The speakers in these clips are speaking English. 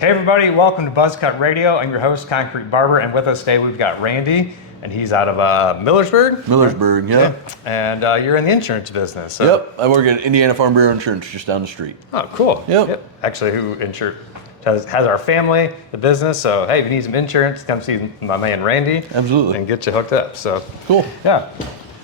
Hey everybody, welcome to BuzzKut Radio. I'm your host, Concrete Barber, and with us today we've got Randy, and he's out of Millersburg? Millersburg, yeah. And you're in the insurance business. So. Yep, I work at Indiana Farm Bureau Insurance just down the street. Oh, cool. Yep. Actually, who has our family, the business, so hey, if you need some insurance, come see my man Randy. Absolutely. And get you hooked up, so. Cool. Yeah.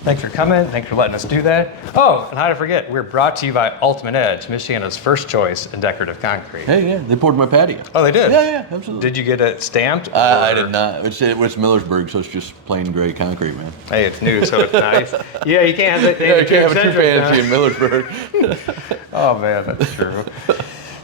Thanks for coming. Thanks for letting us do that. Oh, and how to forget, we're brought to you by Ultimate Edge, Michiana's first choice in decorative concrete. Hey, yeah, they poured my patio. Oh, they did? Yeah, absolutely. Did you get it stamped? I did not. It's Millersburg, so it's just plain gray concrete, man. Hey, it's new, so it's nice. Yeah, you can't have it. You can't have it too fancy in Millersburg. Oh, man, that's true.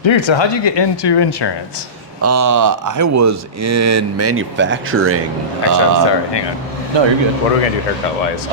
Dude, so how'd you get into insurance? I was in manufacturing. Actually, I'm sorry, hang on. No, you're good. What are we gonna do haircut-wise?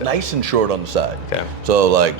Nice and short on the side. Okay. So like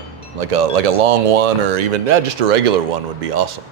a long one, or even just a regular one would be awesome.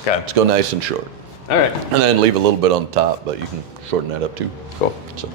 Okay. Let's go nice and short. All right. And then leave a little bit on the top, but you can shorten that up too. Cool. So.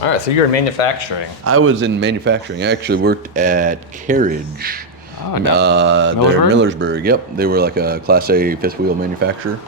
All right, so you're in manufacturing. I was in manufacturing. I actually worked at Carriage. Oh, they're in Millersburg. Yep, they were like a Class A fifth wheel manufacturer.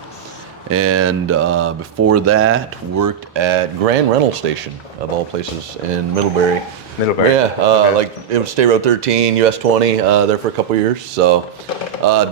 And before that, worked at Grand Rental Station, of all places, in Middlebury. Middlebury. Yeah, Okay. like it was State Road 13, US 20, there for a couple years. So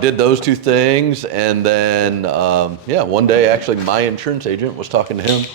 did those two things. And then, one day, actually, my insurance agent was talking to him.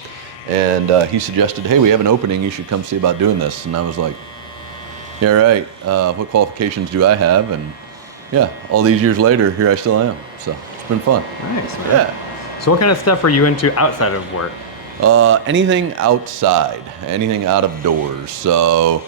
And he suggested, hey, we have an opening. You should come see about doing this. And I was like, yeah, right. What qualifications do I have? And yeah, all these years later, here I still am. So it's been fun. Nice, man. Yeah. So what kind of stuff are you into outside of work? Anything outside, anything out of doors. So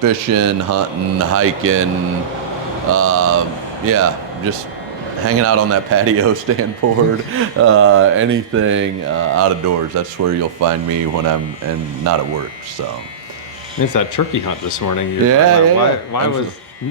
fishing, hunting, hiking, just hanging out on that patio stand board, anything out of doors. That's where you'll find me when I'm not at work. So. It's that turkey hunt this morning. Why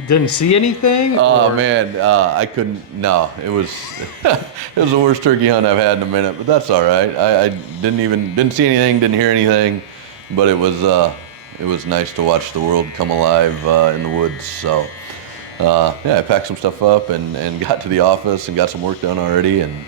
didn't see anything? Oh man, I couldn't. No, it was it was the worst turkey hunt I've had in a minute. But that's all right. I didn't see anything, didn't hear anything. But it was nice to watch the world come alive in the woods. So I packed some stuff up and got to the office and got some work done already. And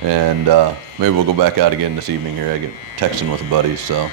maybe we'll go back out again this evening here. I get texting with a buddy. So.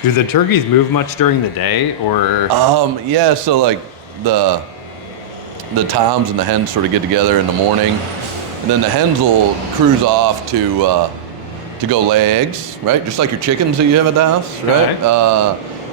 Do the turkeys move much during the day, or? Yeah. So like. The toms and the hens sort of get together in the morning, and then the hens will cruise off to go lay eggs, right? Just like your chickens that you have at the house, right?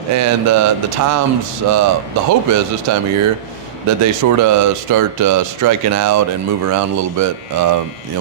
And the toms, the hope is this time of year that they sort of start striking out and move around a little bit,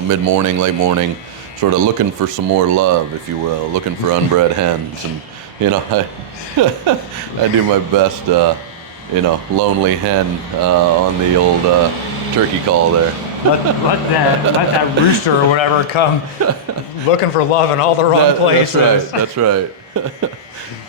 mid-morning, late morning, sort of looking for some more love, if you will, looking for unbred hens. And I do my best. Lonely hen on the old turkey call there. Let that rooster or whatever come looking for love in all the wrong places. That's right.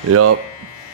Yep.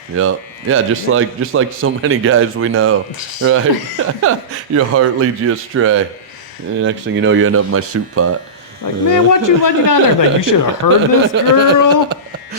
Yeah, just like so many guys we know, right? Your heart leads you astray. And next thing you know, you end up in my soup pot. Like, man, what you down there? Like, you should have heard this girl.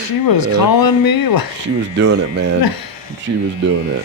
She was calling me. She was doing it, man. She was doing it.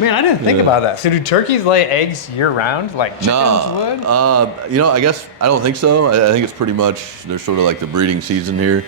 Man, I didn't think about that. So do turkeys lay eggs year-round, like chickens would? I guess I don't think so. I think it's pretty much, they're sort of like the breeding season here.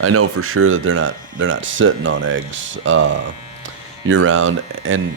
I know for sure that they're not sitting on eggs year-round. And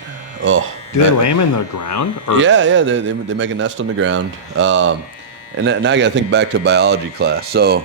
do they lay them in the ground? Or? Yeah, they make a nest on the ground. And now I got to think back to biology class. So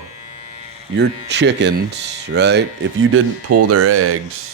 your chickens, right? If you didn't pull their eggs,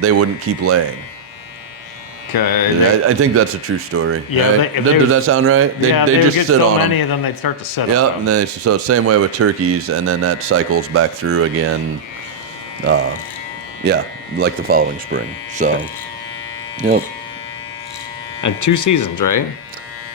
they wouldn't keep laying. Okay. I think that's a true story. Yeah. Right? Does that sound right? They just get sit so on many them. of them, they'd start to sit Yep. on them. And so same way with turkeys, and then that cycles back through again. Like the following spring. So, Yep. And 2 seasons, right?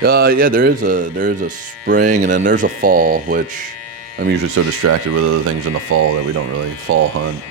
There is a spring, and then there's a fall, which I'm usually so distracted with other things in the fall that we don't really fall hunt.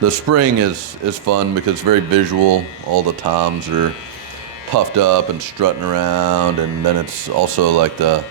The spring is fun because it's very visual. All the toms are puffed up and strutting around, and then it's also like the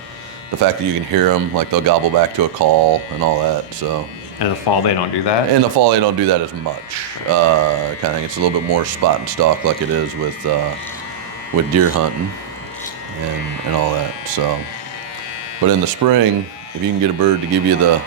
fact that you can hear them, like they'll gobble back to a call and all that. So. In the fall, they don't do that? In the fall, they don't do that as much. Kind of thing. It's a little bit more spot and stalk like it is with deer hunting and all that. So, but in the spring, if you can get a bird to give you the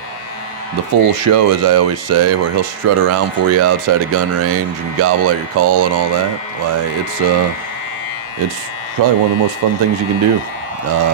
full show, as I always say, where he'll strut around for you outside a gun range and gobble at your call and all that, why it's probably one of the most fun things you can do.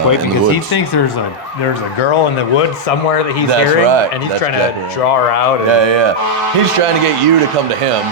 Wait, because he thinks there's a girl in the woods somewhere that he's hearing, right. and he's That's trying exactly to right. draw her out. Yeah. He's trying to get you to come to him.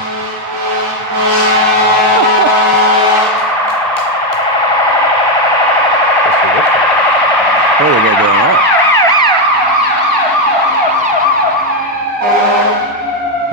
What do they got going on?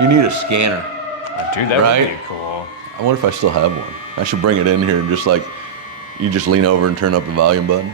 You need a scanner. Dude, that right? would be cool. I wonder if I still have one. I should bring it in here and you just lean over and turn up the volume button.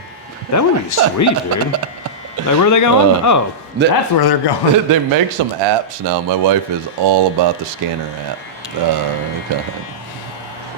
That would be sweet, dude. Like, where are they going? That's where they're going. They make some apps now. My wife is all about the scanner app.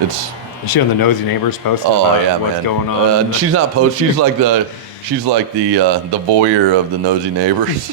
Is she on the Nosy Neighbors posting about what's going on? She's not post. She's like the voyeur of the Nosy Neighbors.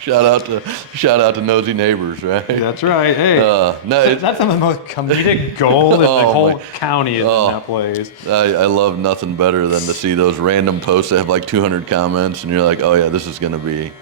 Shout out to Nosy Neighbors, right? That's right. Hey, that's some of the most comedic gold in the whole county is in that place. I love nothing better than to see those random posts that have like 200 comments, and you're like, oh yeah, this is gonna be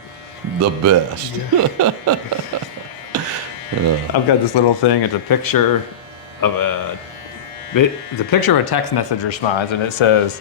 the best. I've got this little thing. It's a picture of a text message response, and it says,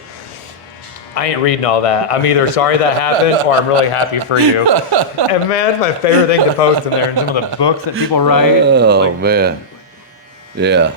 I ain't reading all that. I'm either sorry that happened or I'm really happy for you. And man, it's my favorite thing to post in there, and some of the books that people write. Oh man, yeah.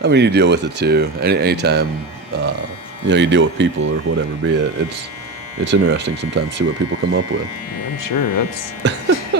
I mean, you deal with it too. Anytime you deal with people or whatever, be it. It's interesting sometimes to see what people come up with. I'm sure that's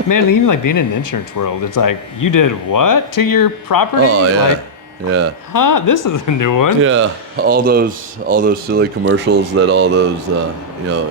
man. Even like being in the insurance world, it's like you did what to your property? Oh yeah. Like, yeah. Huh? This is a new one. Yeah. All those silly commercials that all those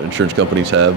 insurance companies have.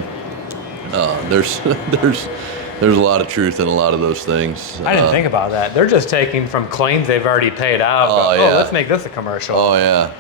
There's a lot of truth in a lot of those things. I didn't think about that. They're just taking from claims they've already paid out. Let's make this a commercial. Oh yeah.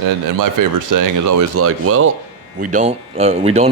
And my favorite saying is always like, well, we don't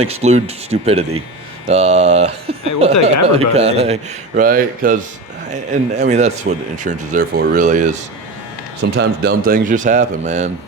exclude stupidity. Hey, we'll take everybody. Kind of thing, right? Because, and I mean, that's what insurance is there for. Really, is sometimes dumb things just happen, man.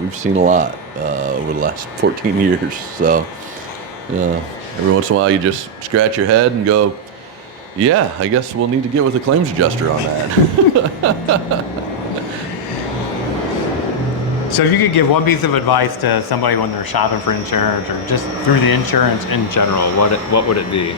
We've seen a lot over the last 14 years. So every once in a while, you just scratch your head and go, yeah, I guess we'll need to get with a claims adjuster on that. So if you could give one piece of advice to somebody when they're shopping for insurance or just through the insurance in general, what would it be?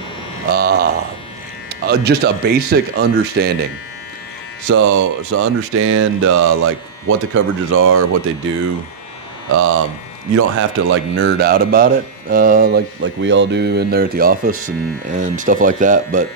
Just a basic understanding. So understand like what the coverages are, what they do. You don't have to like nerd out about it like we all do in there at the office and stuff like that, but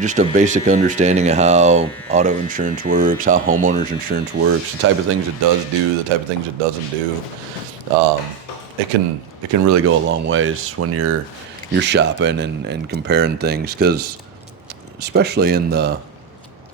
just a basic understanding of how auto insurance works, how homeowners insurance works, the type of things it does do, the type of things it doesn't do. It can really go a long ways when you're shopping and comparing things, because especially in the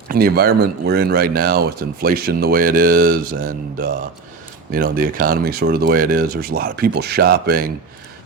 environment we're in right now with inflation the way it is and the economy sort of the way it is, there's a lot of people shopping,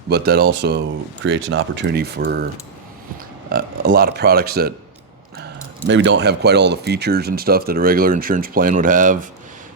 but that also creates an opportunity for a lot of products that maybe don't have quite all the features and stuff that a regular insurance plan would have.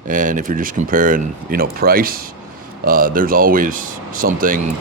And if you're just comparing, price, there's always something,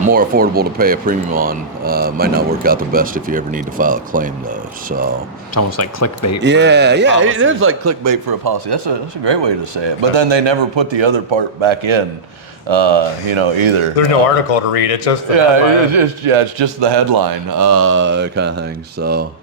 more affordable to pay a premium on. Might not work out the best if you ever need to file a claim though. So it's almost like clickbait. Yeah, it is like clickbait for a policy. That's a great way to say it. But then they never put the other part back in. Either. There's no article to read. It's just the headline. It's just the headline kind of thing. So,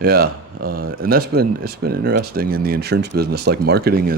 and it's been interesting in the insurance business. Like marketing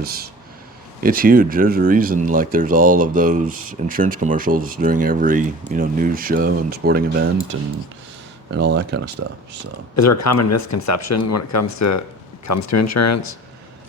it's huge. There's a reason like there's all of those insurance commercials during every news show and sporting event and all that kind of stuff. So, is there a common misconception when it comes to insurance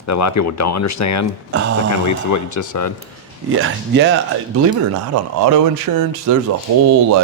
that a lot of people don't understand? That kind of leads to what you just said. Yeah. Believe it or not, on auto insurance, there's a whole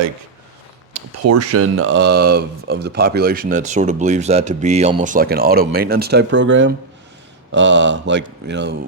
portion of the population that sort of believes that to be almost like an auto maintenance type program. We'll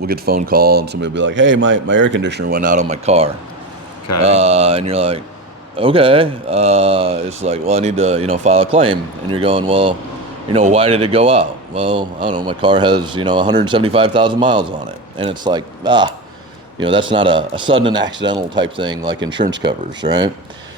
get the phone call and somebody will be like, "Hey, my air conditioner went out on my car." Okay. And you're like, "Okay." It's like, "Well, I need to file a claim," and you're going, "Well, why did it go out?" "Well, I don't know. My car has 175,000 miles on it," and it's like, that's not a sudden and accidental type thing like insurance covers, right?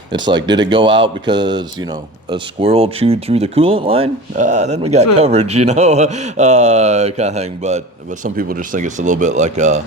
It's like, did it go out because, a squirrel chewed through the coolant line? Then we got coverage, kind of thing. But some people just think it's a little bit like a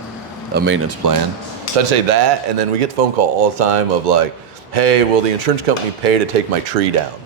maintenance plan. So I'd say that, and then we get the phone call all the time of like, hey, will the insurance company pay to take my tree down?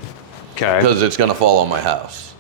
Okay. Because it's going to fall on my house.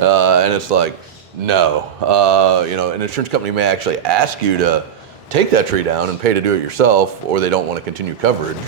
And it's like, no. An insurance company may actually ask you to take that tree down and pay to do it yourself, or they don't want to continue coverage.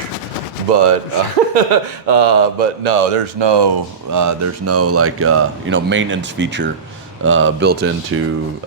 But no, there's no maintenance feature built into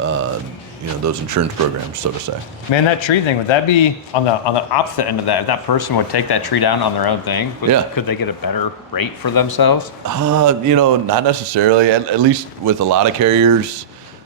those insurance programs, so to say. Man, that tree thing, would that be on the opposite end of that? If that person would take that tree down on their own thing, could they get a better rate for themselves? Not necessarily. At least with a lot of carriers,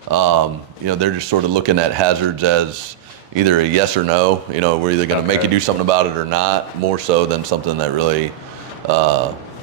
they're just sort of looking at hazards as either a yes or no. We're either going to make you do something about it or not, more so than something that really,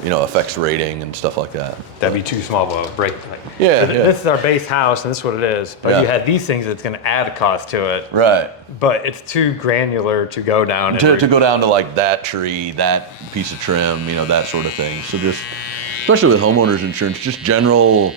affects rating and stuff like that. That'd be too small of a break. This is our base house, and this is what it is. But you had these things that's going to add a cost to it. Right. But it's too granular to go down. To go down to like that tree, that piece of trim, that sort of thing. So just, especially with homeowners insurance, just general,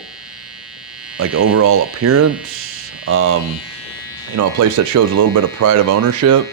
like overall appearance. A place that shows a little bit of pride of ownership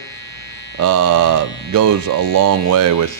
goes a long way with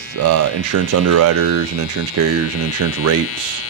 insurance underwriters and insurance carriers and insurance rates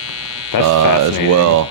as well.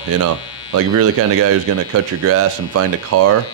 Like if you're the kind of guy who's going to cut your grass and find a car,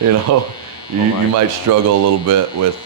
you might struggle a little bit with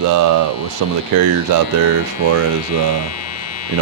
some of the carriers out there as far as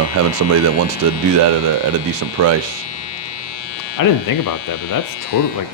having somebody that wants to do that at a decent price. I didn't think about that, but that's totally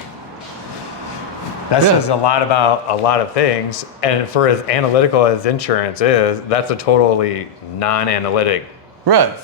that says a lot about a lot of things. And for as analytical as insurance is, that's a totally non-analytic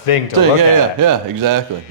thing to look at. Yeah, exactly.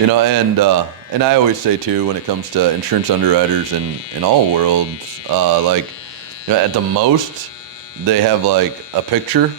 And I always say too, when it comes to insurance underwriters in all worlds, at the most, they have like a picture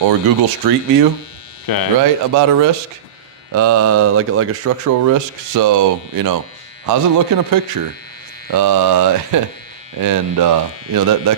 or Google Street View, right, about a risk, like a structural risk. So, how's it look in a picture? That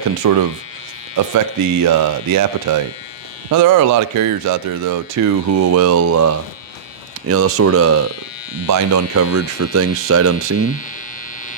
can sort of affect the appetite. Now there are a lot of carriers out there though too who will they'll sort of bind on coverage for things sight unseen,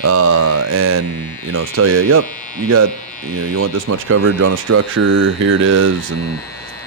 and tell you, yep, you got you want this much coverage on a structure, here it is, and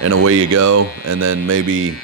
away you go. And then maybe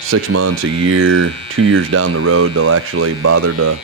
6 months, a year, 2 years down the road, they'll actually bother to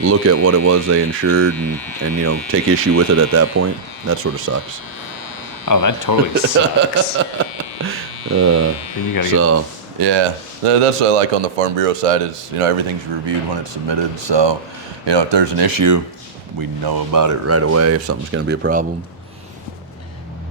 look at what it was they insured and take issue with it at that point. That sort of sucks. Oh, that totally sucks. That's what I like on the Farm Bureau side is, everything's reviewed when it's submitted. So, if there's an issue, we know about it right away if something's going to be a problem.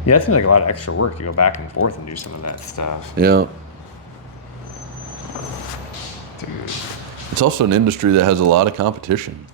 Yeah, it seems like a lot of extra work to go back and forth and do some of that stuff. Yeah. Dude. It's also an industry that has a lot of competition.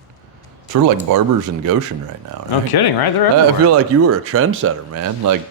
Sort of like barbers in Goshen right now, right? No kidding, right? They're everywhere. I feel like you were a trendsetter, man. Like,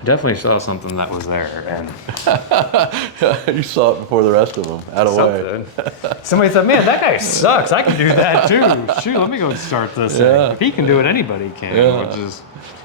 I definitely saw something that was there, and you saw it before the rest of them. Out of way. Somebody said, "Man, that guy sucks. I can do that too. Shoot, let me go start this thing. If he can do it, anybody can." Which is,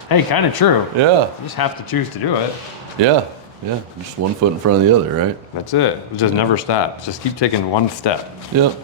hey, kind of true. Yeah. You just have to choose to do it. Yeah. Just one foot in front of the other, right? That's it. Just never stop. Just keep taking one step. Yep.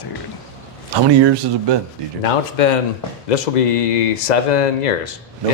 Dude. How many years has it been, DJ? Now this will be 7 years. No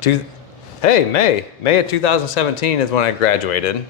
kidding. May of 2017 is when I graduated.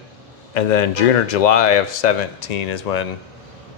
And then June or July of 17 is when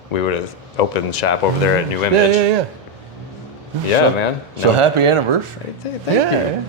we would have opened shop over there at New Image. Yeah, man. So happy anniversary. Thank you.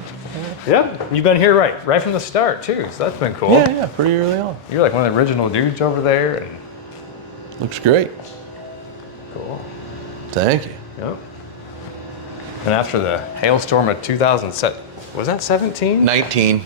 Yeah, you've been here right from the start too, so that's been cool. Yeah, pretty early on. You're like one of the original dudes over there. And looks great. Cool. Thank you. Yep. And after the hailstorm of 2007, was that 17? 19.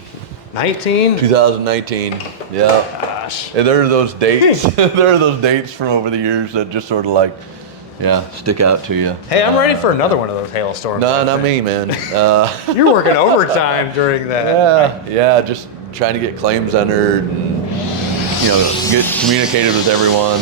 19? 2019. Yeah. Gosh. And there are those dates. There are those dates from over the years that just sort of like, stick out to you. Hey, I'm ready for another one of those hailstorms. No, not me, man. You're working overtime during that. Yeah, just trying to get claims entered and, get communicated with everyone.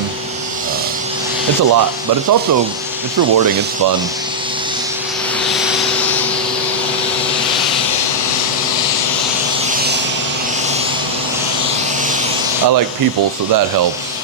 It's a lot, but it's rewarding. It's fun. I like people, so that helps.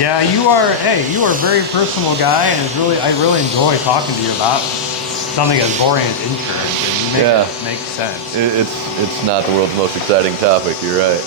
Yeah, you are a very personal guy, and I really enjoy talking to you about something as boring as insurance, and you make it make sense. It's not the world's most exciting topic, you're right.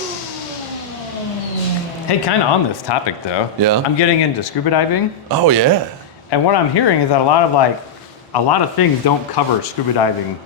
Hey, kind of on this topic though. Yeah. I'm getting into scuba diving. Oh yeah. And what I'm hearing is that a lot of things don't cover scuba diving,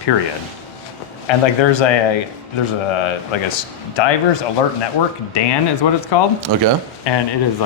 period. And like there's a divers alert network, Dan is what it's called. Okay. And it is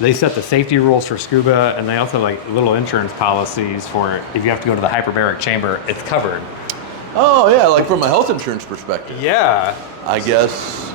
they set the safety rules for scuba, and they also have like little insurance policies for if you have to go to the hyperbaric chamber, it's covered. Oh yeah, like from a health insurance perspective. Yeah. I guess.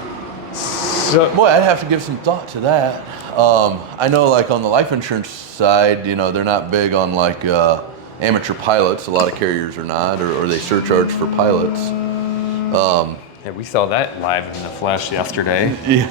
So, Boy, I'd have to give some thought to that. I know like on the life insurance side, they're not big on like amateur pilots. A lot of carriers are not, or they surcharge for pilots. yeah, we saw that live in the flesh yesterday. Yeah.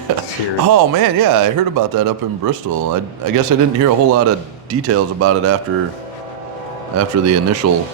Oh man, yeah, I heard about that up in Bristol. I guess I didn't hear a whole lot of details about it after the initial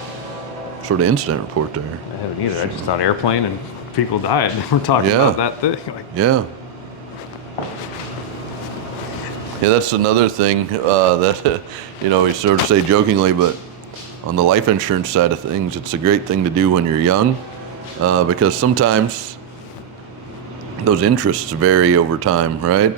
sort of incident report there. I haven't either. I just thought airplane and people died. We're talking about that thing. Yeah. Yeah, that's another thing that we sort of say jokingly, but on the life insurance side of things, it's a great thing to do when you're young, because sometimes those interests vary over time, right?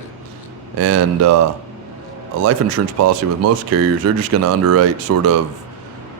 And a life insurance policy with most carriers, they're just going to underwrite sort of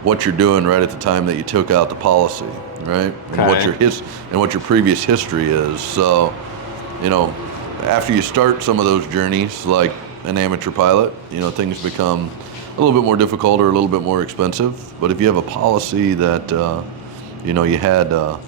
what you're doing right at the time that you took out the policy, right? Okay. And what your previous history is. So, after you start some of those journeys, like an amateur pilot, things become a little bit more difficult or a little bit more expensive. But if you have a policy that you had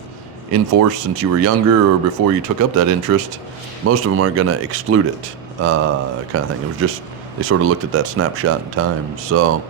in force since you were younger or before you took up that interest, most of them aren't going to exclude it, kind of thing. It was just they sort of looked at that snapshot in time. So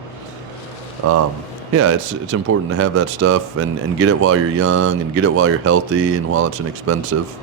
yeah, it's important to have that stuff and get it while you're young and get it while you're healthy and while it's inexpensive.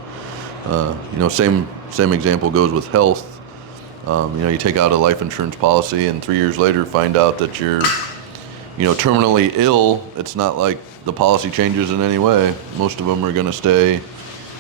Same example goes with health. You take out a life insurance policy and 3 years later find out that you're, terminally ill. It's not like the policy changes in any way. Most of them are going to stay,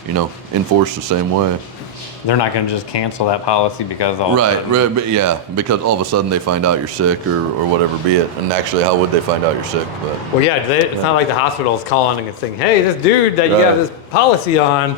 in force the same way. They're not going to just cancel that policy because all right, but yeah, because all of a sudden they find out you're sick or whatever be it. And actually, how would they find out you're sick? But well, yeah, it's not like the hospital is calling and saying, "Hey, this dude that you have this policy on,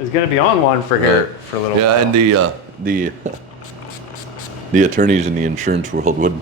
is going to be on one for here for a little while." Yeah, and the attorneys in the insurance world would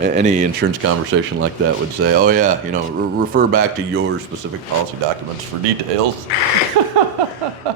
any insurance conversation like that would say, "Oh yeah, refer back to your specific policy documents for details."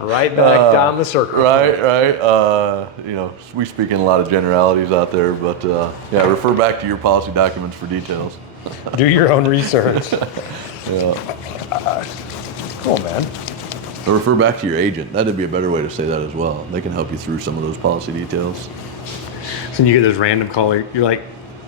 Right back down the circle. Right. We speak in a lot of generalities out there, but refer back to your policy documents for details. Do your own research. Yeah. Cool, man. Or refer back to your agent. That'd be a better way to say that as well. They can help you through some of those policy details. So you get this random call,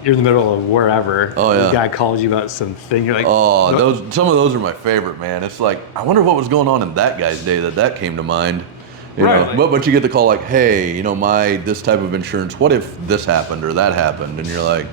you're in the middle of wherever. Oh yeah. The guy calls you about something. You're like, some of those are my favorite, man. It's like, I wonder what was going on in that guy's day that came to mind. You know, but you get the call like, hey, my this type of insurance. What if this happened or that happened? And you're like,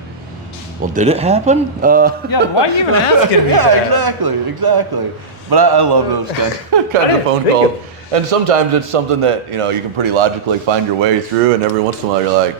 well, did it happen? Yeah. Why are you even asking me? Yeah, exactly. But I love those kinds of phone calls. And sometimes it's something that you can pretty logically find your way through. And every once in a while, you're like,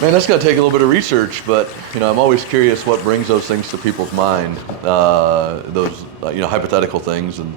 man, that's going to take a little bit of research, but I'm always curious what brings those things to people's mind, those hypothetical things, and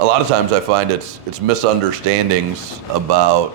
a lot of times I find it's misunderstandings about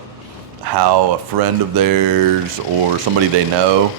how a friend of theirs or somebody they know,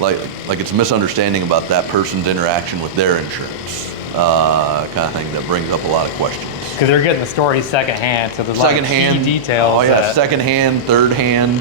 like it's a misunderstanding about that person's interaction with their insurance, kind of thing that brings up a lot of questions. Because they're getting the story secondhand, so there's a lot of key details. Oh yeah, secondhand, third hand,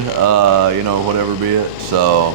whatever be it. So,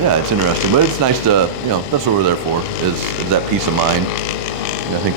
yeah, it's interesting, but it's nice to, that's what we're there for, is that peace of mind. I think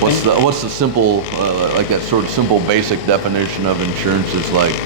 what's the simple, like that sort of simple basic definition of insurance is like,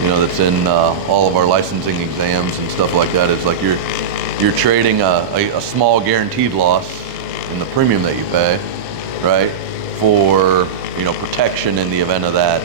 that's in all of our licensing exams and stuff like that. It's like you're trading a small guaranteed loss in the premium that you pay, right? For protection in the event of that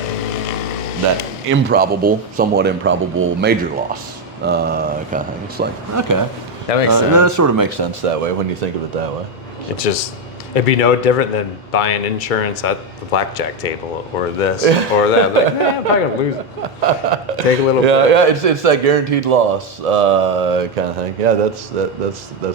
somewhat improbable major loss, kind of thing. It's like, okay, that makes sense. That sort of makes sense that way when you think of it that way. It just It'd be no different than buying insurance at the blackjack table or this or that. Like, I'm probably gonna lose it. Take a little bit. Yeah, it's that guaranteed loss kind of thing. Yeah, that's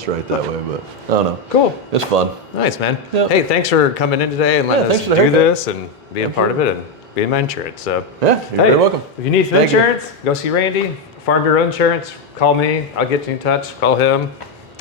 right that way. But I don't know. Cool. It's fun. Nice, man. Yep. Hey, thanks for coming in today and letting us thanks for do the haircut. this and being a part of it and being my insurance. So Yeah, you're very welcome. If you need some Thank you. insurance, go see Randy. Farm Bureau Insurance. Call me. I'll get you in touch. Call him.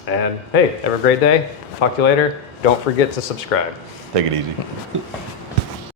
And hey, have a great day. Talk to you later. Don't forget to subscribe. Take it easy.